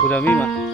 पुरामीमा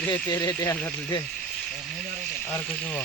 रेते रेते आजले अर्को के भयो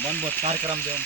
वनभोज कार्यक्रम देऊ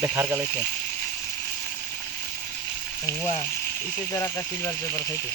देखार का लेके वाह इसी तरह का सिल्वर पेपर है तो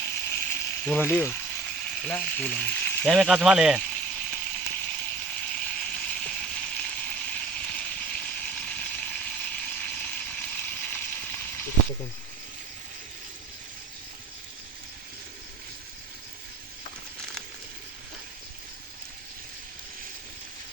बोला लियो ला बोला ये में कचमा ले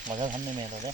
मजा खाने में तो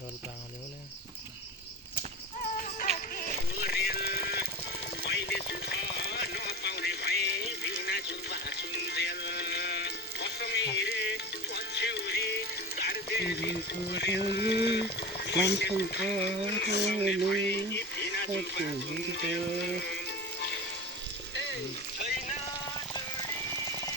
रोल पांगले बोले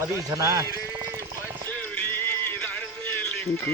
अभी छना के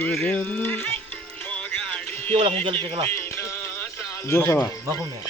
वाला मुंगल के कला जो सब मखुने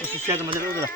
इस सिया का मजा लो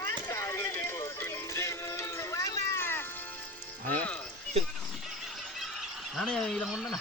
नाने इला मुन्ना ना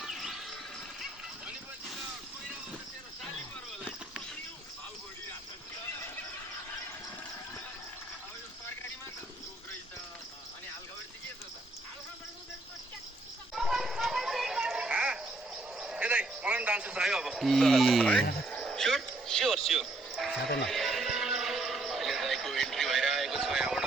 Sure, sure, sure. साथै न अहिले दाइको एन्ट्री भइरहेको छ यहाँबाट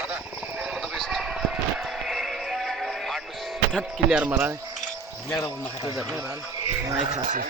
दादा कता बेस्ट हार्डनेस खत क्लियर मरा क्लियर बोलना खत इधर नहीं खासी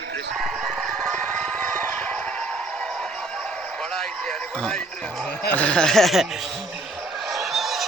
बडा एन्ट्री अरे बडा एन्ट्री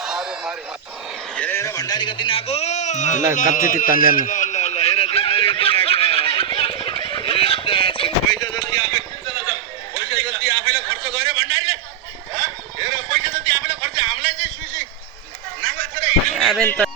मारे मारे हेर भण्डारी कति नाको ल कति तित्तान देम हेर दे मेरो कति नाको पैसा जति आफैले खर्च गरे भण्डारीले हेर पैसा जति आफैले खर्च हामीलाई चाहिँ सुइसी नाङ्गा छोरा हिँड्नु